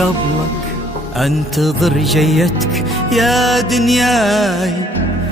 قبلك انتظر جيتك يا دنياي،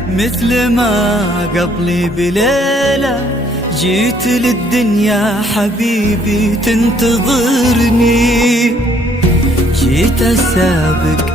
مثل ما قبلي بليلة جيت للدنيا حبيبي تنتظرني. جيت اسابق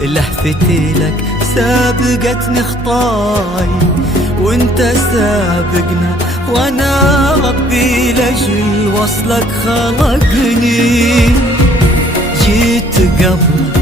لهفتي لك سابقتني خطاي، وانت سابقنا وانا ربي لاجل وصلك خلقني. جيت قبلك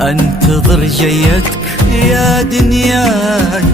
انتظر جيتك يا دنياي،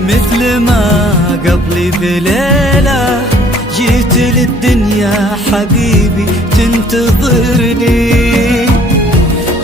مثل ما قبلي بليلة جيت للدنيا حبيبي تنتظرني.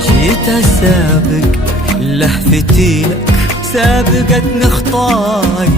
جيت اسابق لهفتي لك سابقتني خطاي،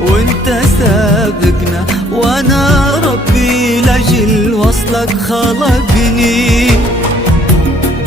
وانت سابقنا وانا ربي لاجل وصلك خلقني.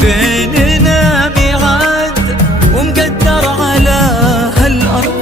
بيننا ميعاد ومقدر على هالارض،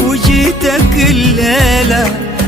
وجيتك الليلة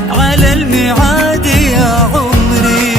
على الميعاد يا عمري.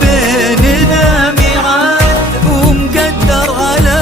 بيننا ميعاد ومقدر على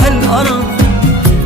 هالارض،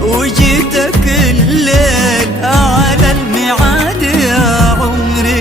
وجيتك الليلة على الميعاد يا عمري،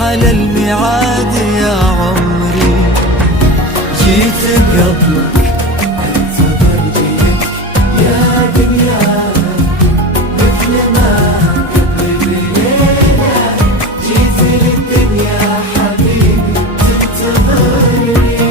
على الميعاد يا عمري. جيت قبلك انتظر جيتك يا دنياي، مثل ما قبل بليلة جيت للدنيا حبيبي تنتظرني.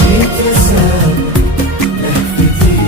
جيت اسابق لهفتي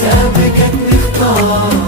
سابقتني خطاي،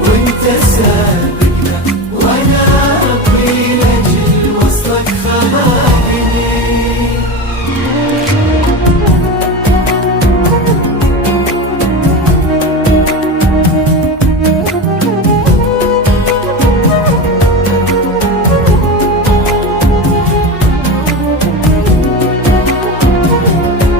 وانت سابقنا وانا ربي لاجل وصلك خلقني.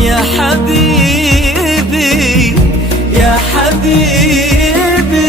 يا حبيبي يا حبيبي،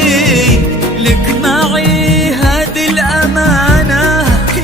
لك معي هذه الأمانة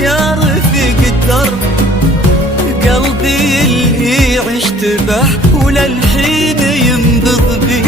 يا رفيق الدرب. قلبي اللي عشت به وللحين ينبض بي.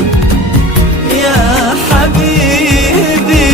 يا حبيبي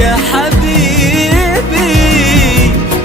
يا حبيبي،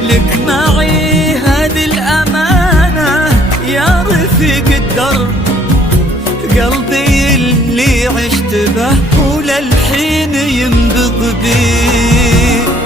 لك معي هذه الأمانة يا رفيق الدرب. قلبي اللي عشت به وللحين ينبض بي.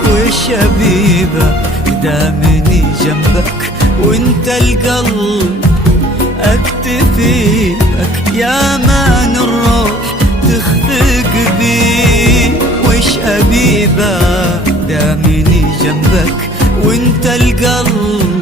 والشبيبة دامني جنبك وانت القلب اكتفي بك، يا مان الروح تخفق بي. وش أبيبة دامني جنبك وانت القلب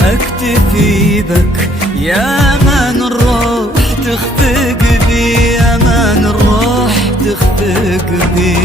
اكتفي بك، يا مان الروح تخفق بي، يا مان الروح تخفق بي.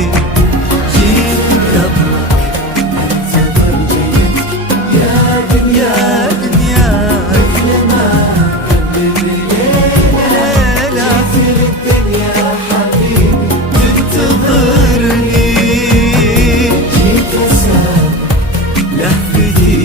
جيت قبلك انتظر جيتك يا دنيا مثل ما قبل الليلة جيت للدنيا حبيبي تنتظرني. جيت اسابق لهفتي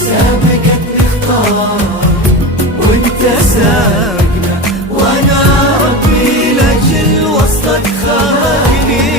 سابقتني خطاي، وانت سابقنا وانا ربي لاجل وصلك خلقني.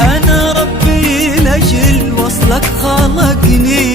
انا ربي لاجل وصلك خلقني،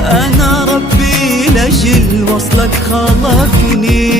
انا ربي لاجل وصلك خلقني،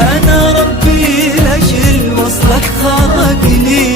انا ربي لاجل وصلك خلقني،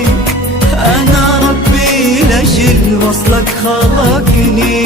انا ربي لاجل وصلك خلقني،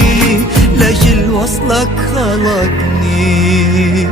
لاجل وصلك خلقني.